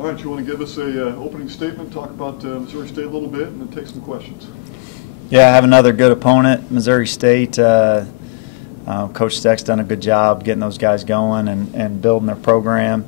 All right, you want to give us a opening statement, talk about Missouri State a little bit, and then take some questions. Yeah, I have another good opponent, Missouri State. Coach Steck's done a good job getting those guys going and building their program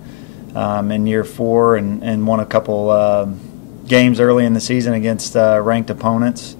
in year 4 and won a couple games early in the season against ranked opponents.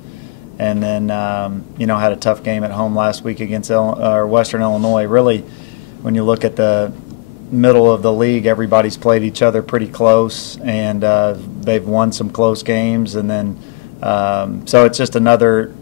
And then, had a tough game at home last week against Western Illinois. Really, when you look at the middle of the league, everybody's played each other pretty close, and they've won some close games. And then, so it's just another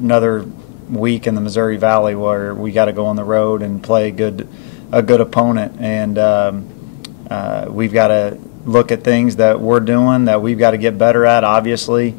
week in the Missouri Valley where we got to go on the road and play a good opponent. And we've got to look at things that we're doing that we've got to get better at. Obviously,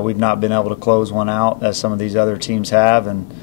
we've not been able to close one out as some of these other teams have, and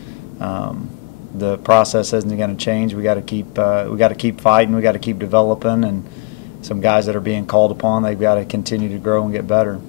the process isn't going to change. We got to keep fighting. We got to keep developing, and some guys that are being called upon, they've got to continue to grow and get better.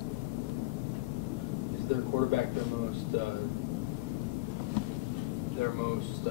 Is their quarterback their most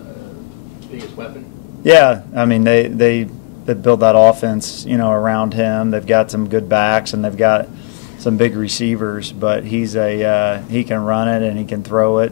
biggest weapon? Yeah, I mean they build that offense, around him. They've got some good backs and they've got some big receivers, but he can run it and he can throw it.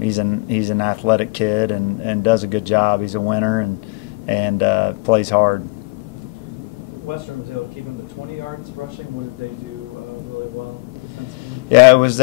He's an athletic kid and does a good job. He's a winner and plays hard. Western was able to keep him to 20 yards rushing. What did they do really well defensively? Yeah, it was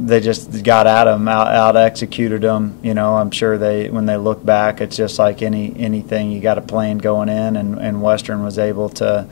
they just got at him, out executed him. I'm sure when they look back, it's just like anything. You got a plan going in, and Western was able to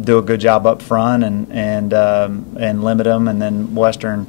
do a good job up front and limit them. And then Western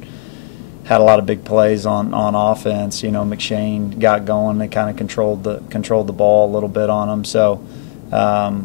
had a lot of big plays on offense. McShane got going. They kind of controlled the ball a little bit on them. So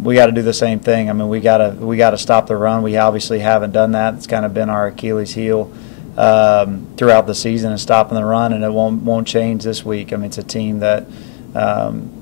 we got to do the same thing. I mean, we got to stop the run. We obviously haven't done that. It's kind of been our Achilles heel throughout the season, is stopping the run, and it won't change this week. I mean, it's a team that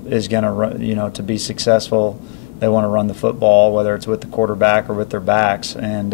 is going to run. To be successful, they want to run the football, whether it's with the quarterback or with their backs, and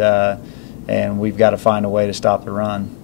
we've got to find a way to stop the run.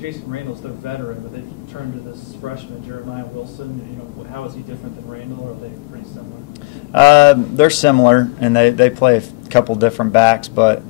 Jason Randall's their veteran, but they turned to this freshman, Jeremiah Wilson. How is he different than Randall, or are they pretty similar? They're similar, and they play a couple different backs, but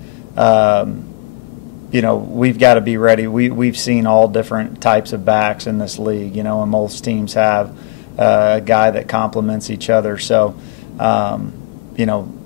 we've got to be ready. We've seen all different types of backs in this league, and most teams have a guy that complements each other. So,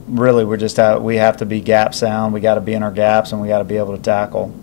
really, we have to be gap sound. We got to be in our gaps, and we got to be able to tackle.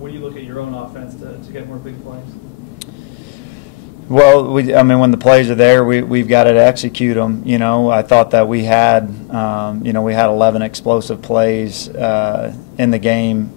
When you look at your own offense to get more big plays? Well, when the plays are there, we've got to execute them. I thought that we had 11 explosive plays in the game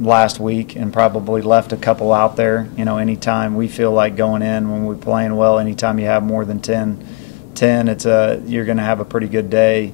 last week, and probably left a couple out there. Anytime we feel like going in when we're playing well, anytime you have more than 10, you're going to have a pretty good day.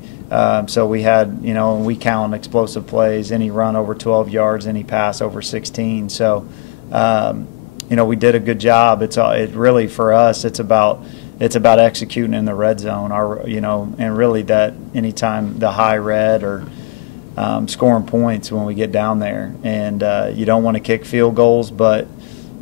So we had, we count explosive plays, any run over 12 yards, any pass over 16. So, we did a good job. It really, for us, it's about executing in the red zone. And really that anytime the high red or scoring points when we get down there. And you don't want to kick field goals, but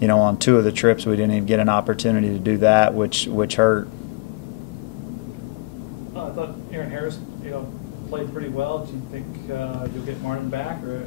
on 2 of the trips we didn't even get an opportunity to do that, which hurt. I thought Aaron Harris, played pretty well. Do you think you'll get Martin back, or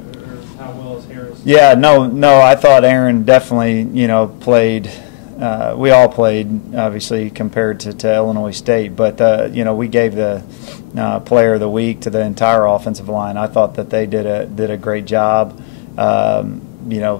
how well is Harris? Yeah, no. I thought Aaron definitely, played. We all played, obviously, compared to Illinois State. But we gave the Player of the Week to the entire offensive line. I thought that they did a great job. Xavion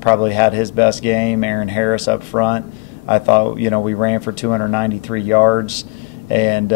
probably had his best game. Aaron Harris up front. I thought we ran for 293 yards. And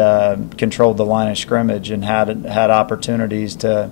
controlled the line of scrimmage and had opportunities to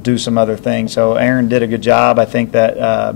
do some other things. So Aaron did a good job. I think that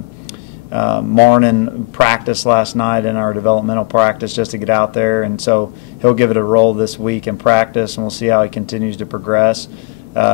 Marnin practiced last night in our developmental practice just to get out there, and so he'll give it a roll this week in practice, and we'll see how he continues to progress,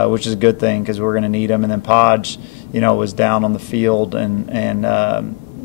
which is a good thing because we're going to need him. And then Podge, was down on the field and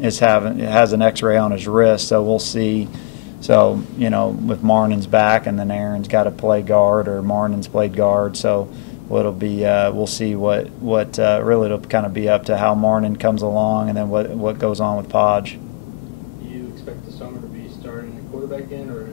has an X-ray on his wrist, so we'll see. So, with Marnin's back and then Aaron's got to play guard or Marnin's played guard. So it'll be we'll see what really it'll kind of be up to how Marnin comes along and then what goes on with Podge. Do you expect to Summer to be starting the quarterback again, or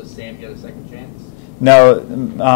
does Sam get a second chance? No,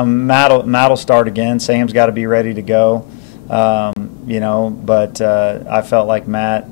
Matt'll start again. Sam's got to be ready to go. But I felt like Matt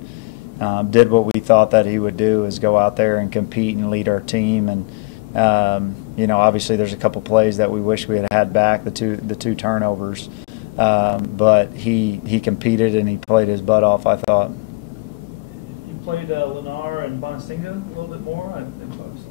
did what we thought that he would do, is go out there and compete and lead our team. And obviously there's a couple plays that we wish we had had back, the two turnovers. But he competed and he played his butt off, I thought. You played Lennar and Bonasinga a little bit more. I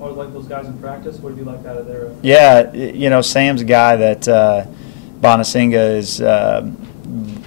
always like those guys in practice. What did you like out of their effort? Yeah, Sam's a guy that Bonasinga is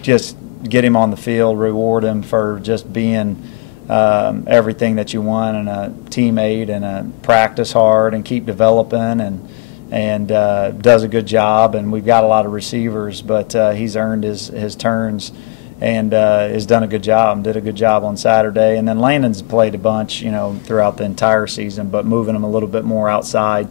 just get him on the field, reward him for just being everything that you want, and a teammate, and practice hard and keep developing, and does a good job. And we've got a lot of receivers, but he's earned his turns and has done a good job, did a good job on Saturday. And then Landon's played a bunch, throughout the entire season, but moving him a little bit more outside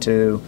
too,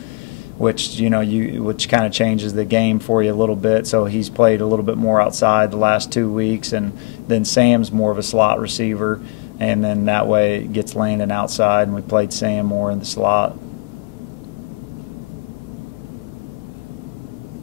which which kind of changes the game for you a little bit. So he's played a little bit more outside the last 2 weeks, and then Sam's more of a slot receiver, and then that way it gets Landon outside, and we played Sam more in the slot.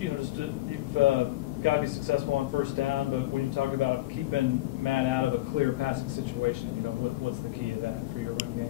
You've got to be successful on first down, but when you talk about keeping Matt out of a clear passing situation, what's the key to that for your run game?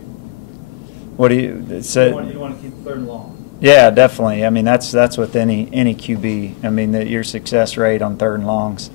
What do you say? You want to keep third and long. Yeah, definitely. I mean, that's with any QB. I mean, your success rate on third and long's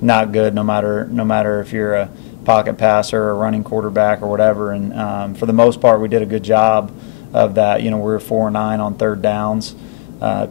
not good, no matter if you're a pocket passer or a running quarterback or whatever. And for the most part, we did a good job of that. We were 4-9 on third downs.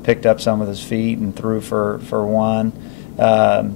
Picked up some with his feet and threw for one.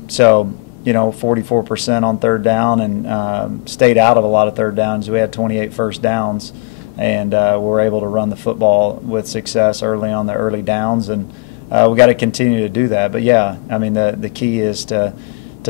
So 44% on third down, and stayed out of a lot of third downs. We had 28 first downs, and we're able to run the football with success early on the early downs, and we got to continue to do that. But yeah, I mean the key is to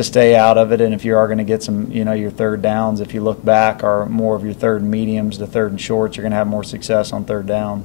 stay out of it, and if you are going to get some, your third downs, if you look back, are more of your third and mediums to third and shorts, you're going to have more success on third down.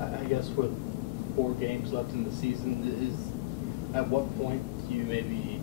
I guess with 4 games left in the season, at what point do you maybe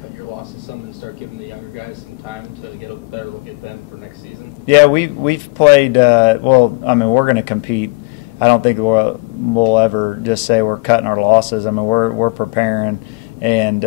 cut your losses some and start giving the younger guys some time to get a better look at them for next season? Yeah, we've played. We're going to compete. I don't think we'll ever just say we're cutting our losses. I mean, we're preparing and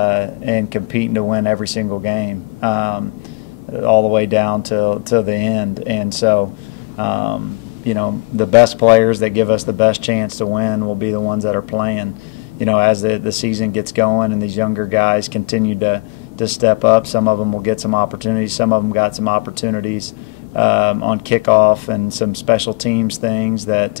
competing to win every single game, all the way down to the end. And so, the best players that give us the best chance to win will be the ones that are playing. As the season gets going and these younger guys continue to step up, some of them will get some opportunities. Some of them got some opportunities on kickoff and some special teams things that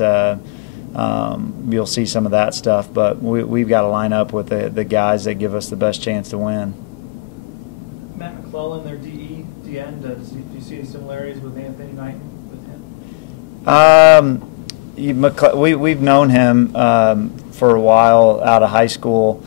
you'll see some of that stuff. But we've got to line up with the guys that give us the best chance to win. Matt McClellan, their DE, end, do you see any similarities with Anthony Knighton? We've known him for a while out of high school.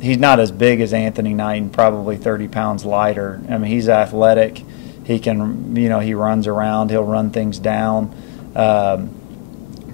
He's not as big as Anthony Knighton, probably 30 pounds lighter. I mean, he's athletic. He can, he runs around. He'll run things down.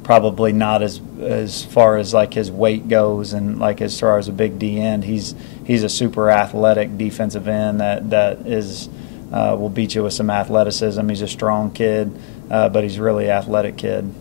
Probably not as far as like his weight goes, and like as far as a big D end. He's a super athletic defensive end that is will beat you with some athleticism. He's a strong kid, but he's a really athletic kid.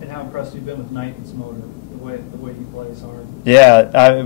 And how impressed have you been with Knighton's motor, the way he plays hard? Yeah,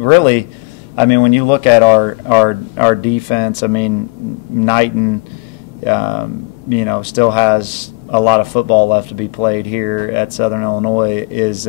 when you look at our defense, I mean, Knighton, still has a lot of football left to be played here at Southern Illinois. Has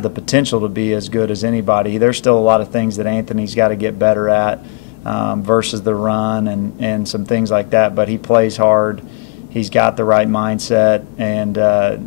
the potential to be as good as anybody. There's still a lot of things that Anthony's got to get better at versus the run and some things like that. But he plays hard. He's got the right mindset and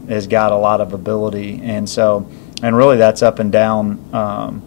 has got a lot of ability. And really that's up and down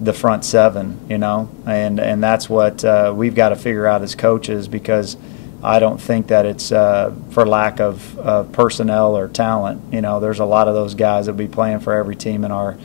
the front seven, and that's what we've got to figure out as coaches, because I don't think that it's for lack of personnel or talent. There's a lot of those guys that will be playing for every team in our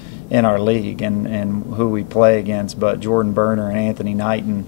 league and who we play against. But Jordan Berner and Anthony Knighton,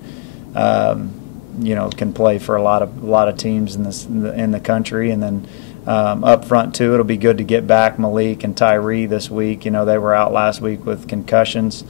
can play for a lot of teams in the country. And then up front too, it'll be good to get back Malik and Tyree this week. They were out last week with concussions.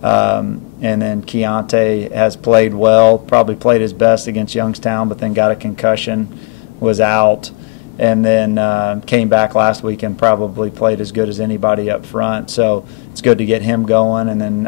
And then Keontae has played well, probably played his best against Youngstown, but then got a concussion. was out, and then came back last week and probably played as good as anybody up front. So it's good to get him going. And then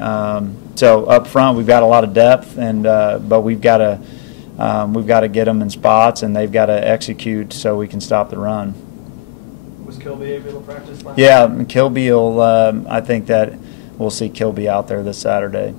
so up front we've got a lot of depth, and but we've got to get them in spots, and they've got to execute so we can stop the run. Was Kilby able to practice last Yeah, night? Kilby will. I think that we'll see Kilby out there this Saturday.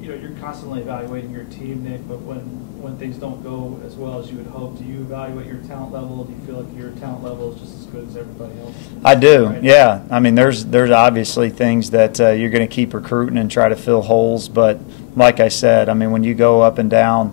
You know, you're constantly evaluating your team, Nick, but when things don't go as well as you would hope, do you evaluate your talent level? Do you feel like your talent level is just as good as everybody else? I do, Right? yeah. I mean, there's obviously things that you're going to keep recruiting and try to fill holes, but like I said, I mean, when you go up and down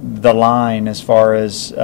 the line as far as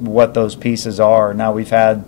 what those pieces are. Now we've had,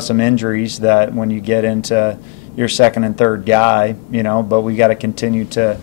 some injuries that when you get into your second and third guy, but we got to continue to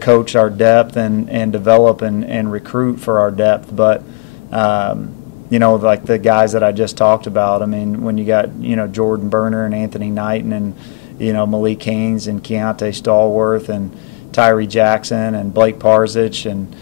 coach our depth and develop and recruit for our depth. But, like the guys that I just talked about, I mean, when you got, Jordan Berner and Anthony Knighton and, Malik Haynes and Keontae Stallworth and Tyree Jackson and Blake Parzich and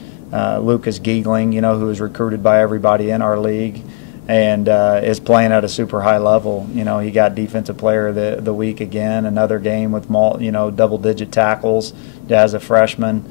Lucas Giegling, who was recruited by everybody in our league and is playing at a super high level. He got Defensive Player of the Week again, another game with double-digit tackles as a freshman.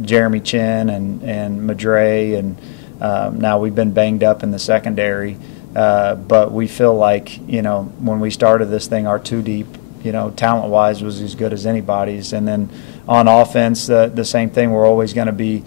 Jeremy Chin and Madre, and now we've been banged up in the secondary. But we feel like, when we started this thing, our two deep, talent-wise was as good as anybody's. And then on offense, the same thing. We're always going to be,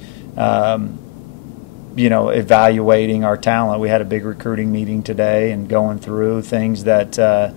evaluating our talent. We had a big recruiting meeting today and going through things that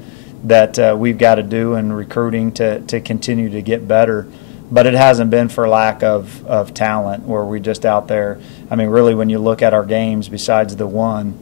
we've got to do in recruiting to continue to get better. But it hasn't been for lack of talent where we're just out there. I mean, really, when you look at our games, besides the one,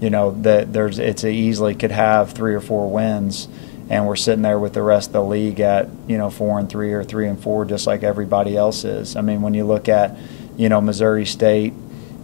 it's easily could have 3 or 4 wins, and we're sitting there with the rest of the league at 4-3 or 3-4, just like everybody else is. I mean, when you look at Missouri State,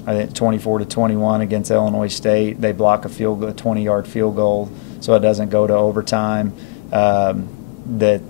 I think 24-21 against Illinois State, they block a 20-yard field goal, so it doesn't go to overtime. That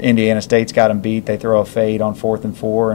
Indiana State's got them beat. They throw a fade on 4th and 4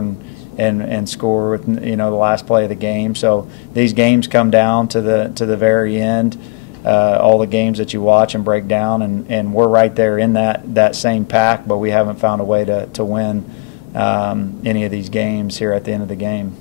and score with the last play of the game. So these games come down to the very end. All the games that you watch and break down, and we're right there in that same pack, but we haven't found a way to win any of these games here at the end of the game.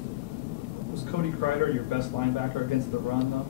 Was Cody Kreider your best linebacker against the run, though?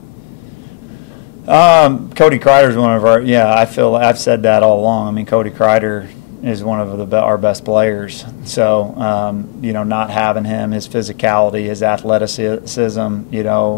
Cody Kreider's one of our. Yeah, I feel I've said that all along. I mean, Cody Kreider is one of our best players. So, not having him, his physicality, his athleticism,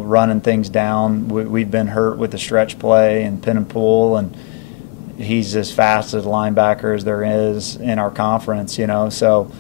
running things down. We've been hurt with the stretch play and pin and pull, and he's as fast as a linebacker as there is in our conference. So,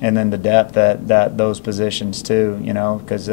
and then the depth at those positions too. Because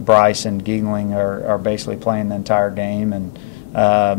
Bryce and Giegling are basically playing the entire game, and I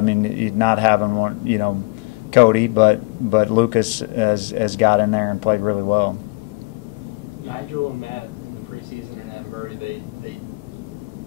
mean, not having one, Cody, but Lucas has got in there and played really well. Nigel and Matt in the preseason and Matt Murray, they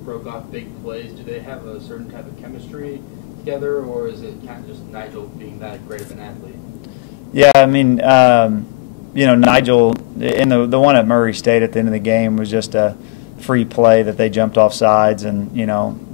broke off big plays. Do they have a certain type of chemistry together, or is it kind of just Nigel being that great of an athlete? Yeah, I mean, Nigel in the one at Murray State at the end of the game was just a free play that they jumped off sides, and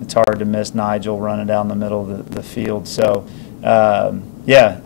it's hard to miss Nigel running down the middle of the field. So I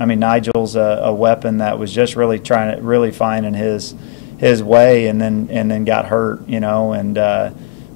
mean, Nigel's a weapon that was just really finding his way, and then got hurt, and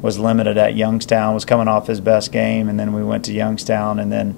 was limited at Youngstown, was coming off his best game, and then we went to Youngstown, and then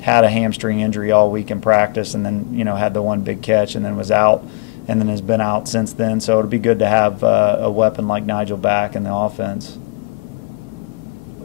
had a hamstring injury all week in practice, and then had the one big catch, and then was out, and then has been out since then. So it'll be good to have a weapon like Nigel back in the offense.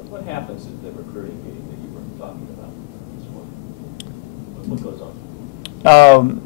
What happens at the recruiting meeting that you were talking about this morning? What goes on?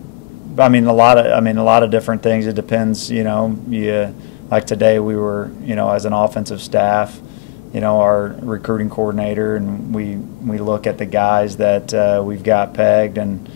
I mean, a lot of different things. It depends. Like today, we were, as an offensive staff, our recruiting coordinator, and we look at the guys that we've got pegged, and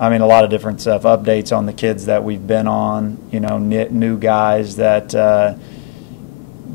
I mean, a lot of different stuff, updates on the kids that we've been on, new guys that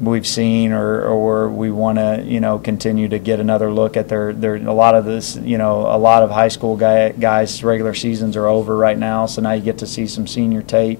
we've seen, or we want to continue to get another look at their a lot of this, a lot of high school guys regular seasons are over right now, so now you get to see some senior tape.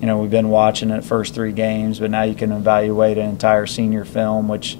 We've been watching it first 3 games, but now you can evaluate an entire senior film, which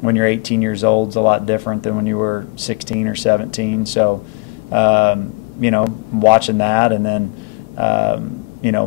when you're 18 years old is a lot different than when you were 16 or 17. So watching that, and then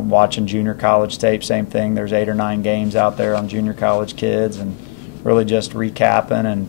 watching junior college tape, same thing. There's 8 or 9 games out there on junior college kids, and really just recapping and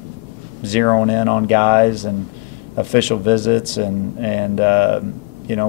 zeroing in on guys and official visits and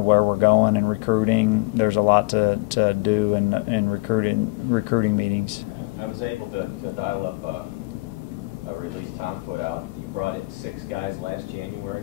where we're going and recruiting. There's a lot to do in recruiting meetings. I was able to dial up a release Tom put out. You brought in 6 guys last January,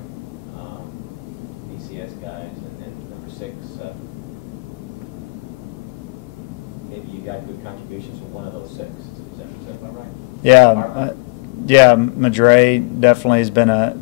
BCS guys, and then number 6. Maybe you got good contributions from one of those 6. Is that about right? Yeah, Madre definitely has been a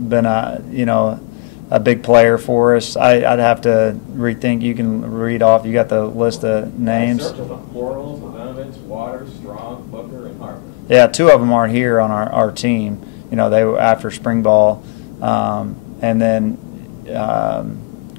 big player for us. I'd have to rethink. You can read off. You got the list of names. Quarles, Evans, Waters, Strong, Booker, and Harper. Yeah, 2 of them aren't here on our team. They were after spring ball, and then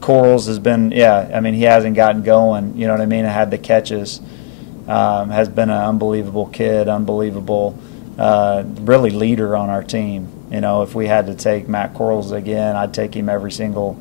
Quarles has been. Yeah, I mean he hasn't gotten going. You know what I mean? Had the catches. Has been an unbelievable kid, unbelievable, really leader on our team. If we had to take Matt Quarles again, I'd take him every single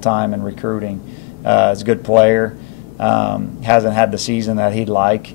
time in recruiting. He's a good player. Hasn't had the season that he'd like,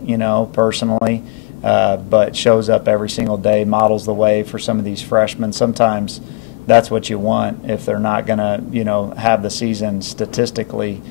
personally, but shows up every single day, models the way for some of these freshmen. Sometimes that's what you want if they're not going to, have the season statistically.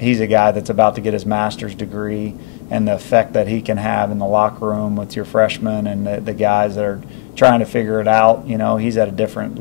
He's a guy that's about to get his master's degree, and the effect that he can have in the locker room with your freshmen and the guys that are trying to figure it out. He's at a different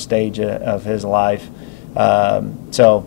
stage of his life. So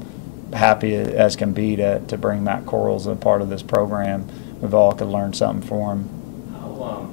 happy as can be to bring Matt Quarles as a part of this program. We've all could learn something for him. How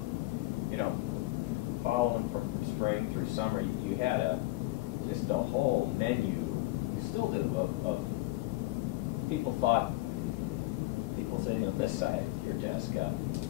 following from spring through summer, you had just a whole menu. You still do of people sitting on this side of your desk,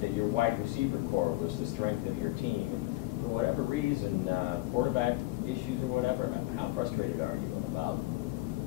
that your wide receiver core was the strength of your team. And for whatever reason, quarterback issues or whatever, how frustrated are you about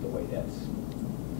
the way that's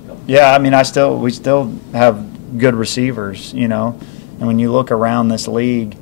come? Yeah, I mean, we still have good receivers, and when you look around this league,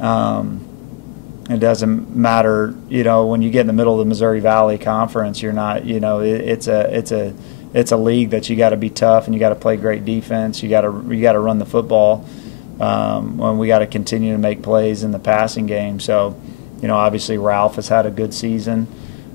it doesn't matter, when you get in the middle of the Missouri Valley Conference, you're not, it's a league that you got to be tough and you got to play great defense. You got to run the football. When we got to continue to make plays in the passing game. So, obviously Ralph has had a good season,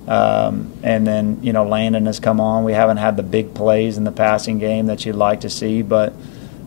and then Landon has come on. We haven't had the big plays in the passing game that you'd like to see, but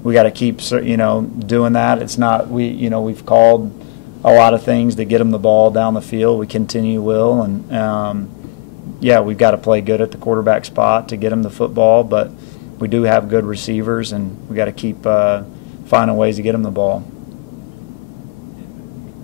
we got to keep doing that. It's not we've called a lot of things to get them the ball down the field. We will, and we've got to play good at the quarterback spot to get them the football, but we do have good receivers, and we got to keep finding ways to get them the ball.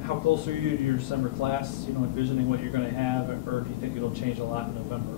How close are you to your December class, envisioning what you're going to have, or do you think it'll change a lot in November?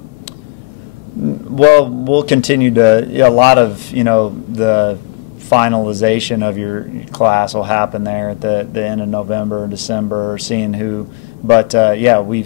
Well, we'll continue to, a lot of, the finalization of your class will happen there at the end of November or December, seeing who. But we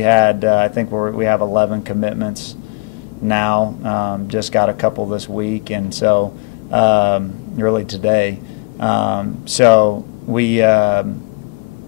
had I think we have 11 commitments now. Just got a couple this week, and so really today. So we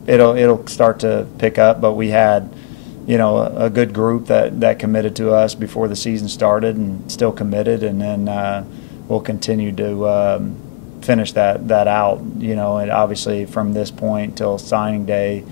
it'll start to pick up. But we had a good group that committed to us before the season started, and still committed, and then we'll continue to finish that out. And obviously from this point till signing day,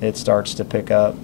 it starts to pick up.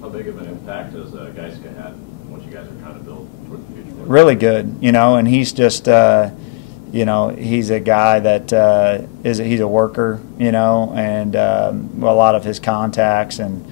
How big of an impact has Geiska had on what you guys are trying to build for the future? Really good, and he's just, he's a guy that he's a worker, and a lot of his contacts, and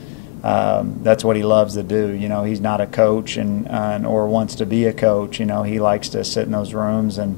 that's what he loves to do. He's not a coach or wants to be a coach. He likes to sit in those rooms and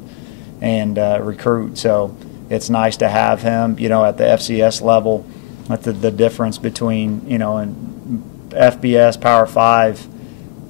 recruit. So it's nice to have him, at the FCS level. The difference between, and FBS Power 5,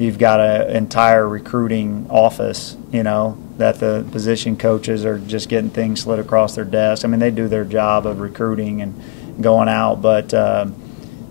you've got an entire recruiting office, that the position coaches are just getting things slid across their desk. I mean, they do their job of recruiting and going out, but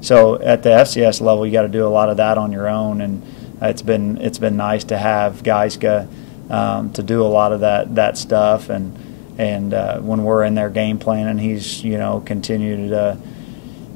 so at the FCS level, you got to do a lot of that on your own, and it's been nice to have Geiska to do a lot of that stuff, and when we're in there game planning, he's continued to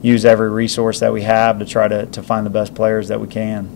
use every resource that we have to try to find the best players that we can.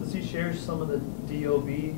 Does he share some of the DOB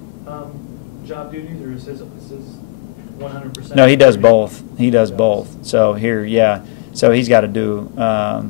job duties, or is his 100%? No, he does both. He does both. So here, yeah. So he's got to do a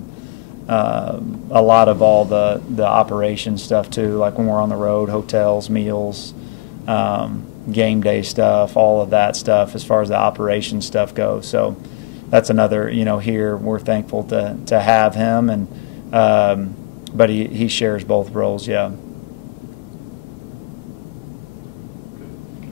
lot of all the operation stuff too, like when we're on the road, hotels, meals, game day stuff, all of that stuff as far as the operation stuff goes. So that's another, here we're thankful to have him, and but he shares both roles, yeah.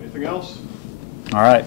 Anything else? All right.